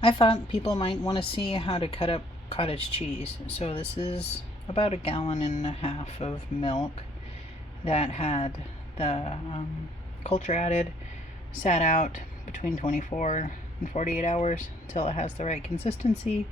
I thought people might want to see how to cut up cottage cheese. So this is about 1.5 gallons of milk that had the culture added, sat out between 24 and 48 hours until it has the right consistency.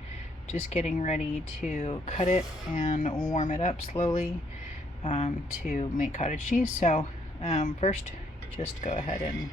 Just getting ready to cut it and warm it up slowly to make cottage cheese. So first, just go ahead and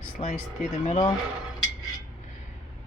slice through the middle.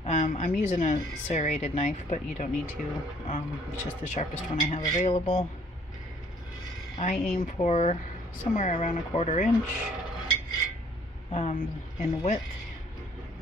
I'm using a serrated knife, but you don't need to. It's just the sharpest one I have available. I aim for somewhere around 1/4 inch in width,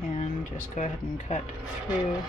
and just go ahead and cut through.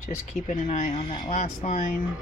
Just keeping an eye on that last line,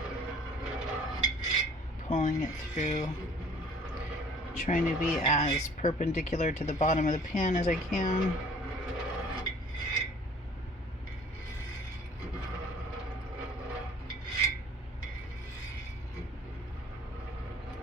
pulling it through, trying to be as perpendicular to the bottom of the pan as I can.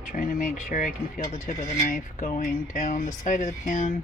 Trying to make sure I can feel the tip of the knife going down the side of the pan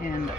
and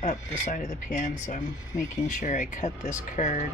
up the side of the pan, so I'm making sure I cut this curd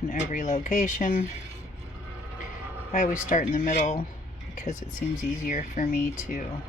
in every location. I always start in the middle because it seems easier for me to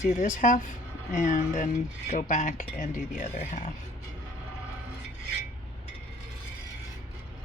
do this half and then go back and do the other half.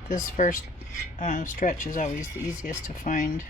This first stretch is always the easiest to find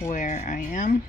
where I am.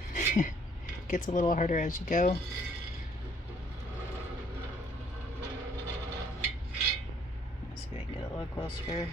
Gets a little harder as you go. Let's see if I can get a little closer.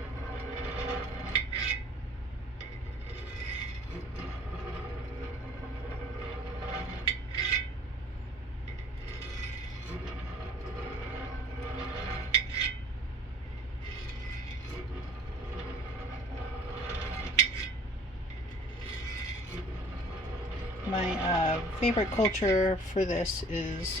My favorite culture for this is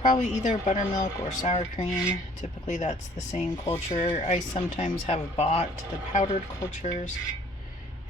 probably either buttermilk or sour cream. Typically that's the same culture. I sometimes have bought the powdered cultures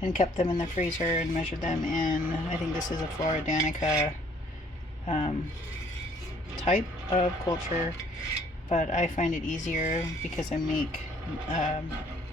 and kept them in the freezer and measured them in. I think this is a Flora Danica type of culture, but I find it easier because I make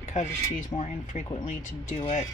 cottage cheese more infrequently to do it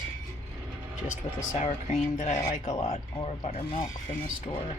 just with the sour cream that I like a lot, or buttermilk from the store.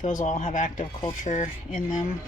Those all have active culture in them,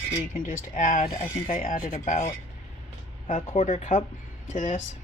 so you can just add, I think I added about 1/4 cup to this.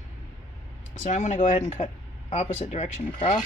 So I'm going to go ahead and cut opposite direction across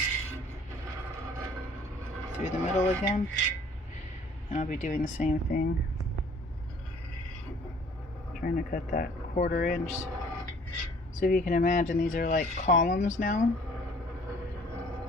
through the middle again, and I'll be doing the same thing, trying to cut that 1/4 inch. So if you can imagine, these are like columns now.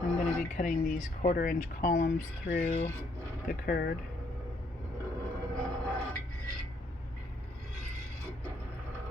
I'm going to be cutting these 1/4 inch columns through the curd.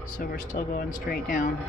So we're still going straight down.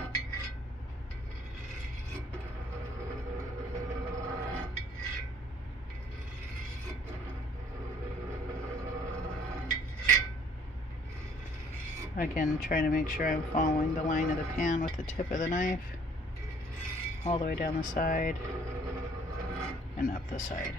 Again, trying to make sure I'm following the line of the pan with the tip of the knife, all the way down the side and up the side.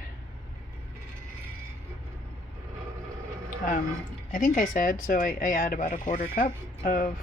I think I said, so I add about 1/4 cup of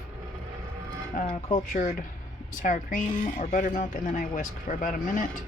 cultured sour cream or buttermilk, and then I whisk for about a minute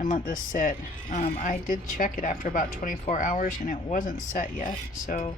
and let this sit. I did check it after about 24 hours and it wasn't set yet, so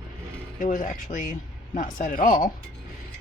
it was actually not set at all.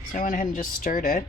So I went ahead and just stirred it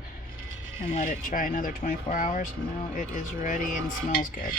and let it try another 24 hours, and now it is ready and smells good.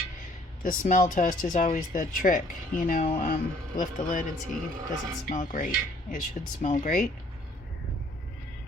The smell test is always the trick, you know. Lift the lid and see, does it smell great? It should smell great,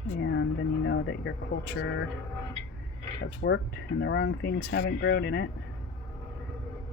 and then you know that your culture has worked and the wrong things haven't grown in it.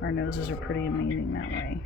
Our noses are pretty amazing that way.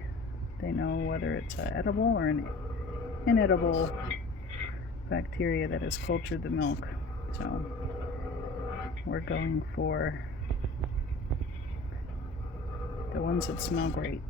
They know whether it's an edible or an inedible bacteria that has cultured the milk. So we're going for the ones that smell great.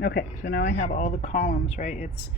Okay, so now I have all the columns, right? It's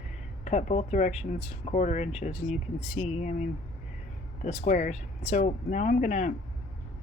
cut both directions 1/4 inches, and you can see, I mean, the squares. So now I'm gonna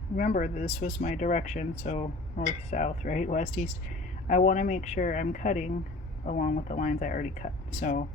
remember this was my direction, so north, south, right, west, east. I want to make sure I'm cutting along with the lines I already cut. So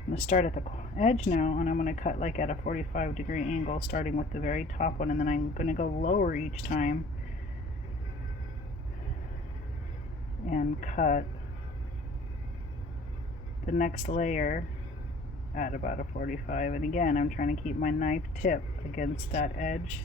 I'm going to start at the edge now, and I'm going to cut like at a 45-degree angle, starting with the very top one, and then I'm going to go lower each time and cut the next layer at about a 45. And again, I'm trying to keep my knife tip against that edge.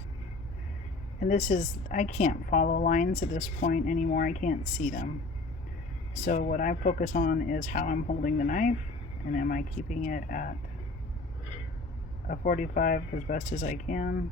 And this is, I can't follow lines at this point anymore. I can't see them. So what I focus on is how I'm holding the knife, and am I keeping it at a 45 as best as I can,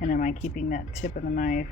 and am I keeping that tip of the knife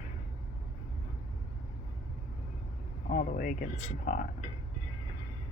all the way against the pot.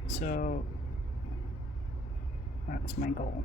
So that's my goal.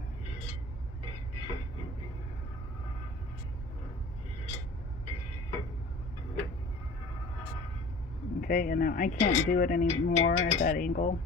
Okay, and now I can't do it anymore at that angle,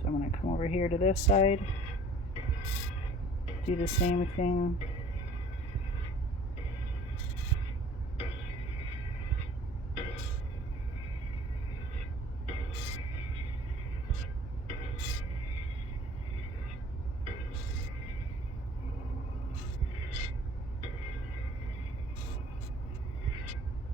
so I'm going to come over here to this side, do the same thing.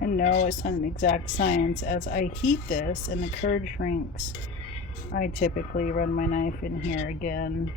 And no, it's not an exact science. As I heat this and the curd shrinks, I typically run my knife in here again.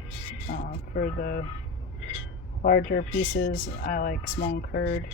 For the larger pieces, I like small curd.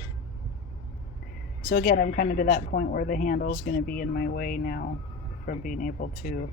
So again, I'm kind of to that point where the handle is going to be in my way now from being able to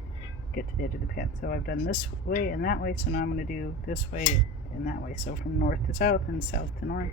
get to the edge of the pan. So I've done this way and that way, so now I'm going to do this way and that way. So from north to south and south to north.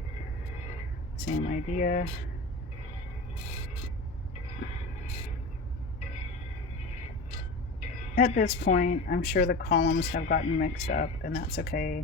Same idea. At this point, I'm sure the columns have gotten mixed up, and that's okay.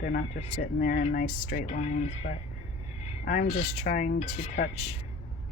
They're not just sitting there in nice straight lines, but I'm just trying to touch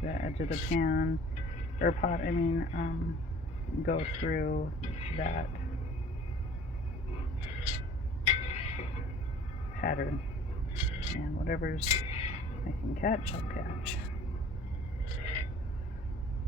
the edge of the pan, or pot, I mean, go through that pattern. And whatever's I can catch, I'll catch.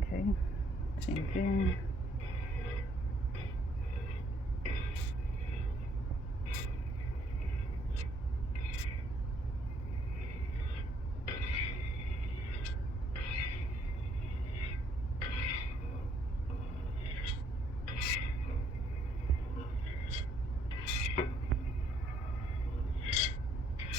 Okay, same thing.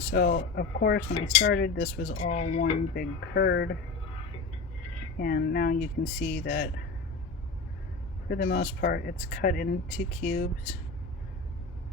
So, of course, when I started, this was all one big curd, and now you can see that for the most part it's cut into cubes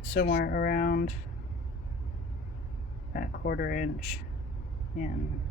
somewhere around that 1/4 inch in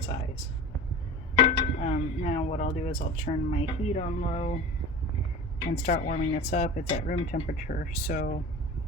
size. Now what I'll do is I'll turn my heat on low and start warming this up. It's at room temperature, so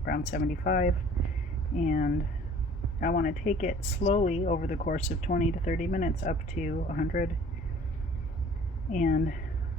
around 75, and I want to take it slowly over the course of 20 to 30 minutes up to 100, and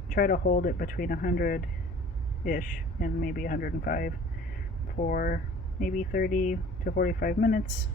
try to hold it between 100-ish and maybe 105 for maybe 30 to 45 minutes,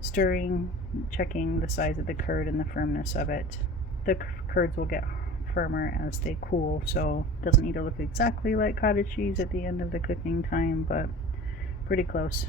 stirring, checking the size of the curd and the firmness of it. The curds will get firmer as they cool, so it doesn't need to look exactly like cottage cheese at the end of the cooking time, but pretty close.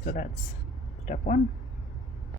So that's step 1.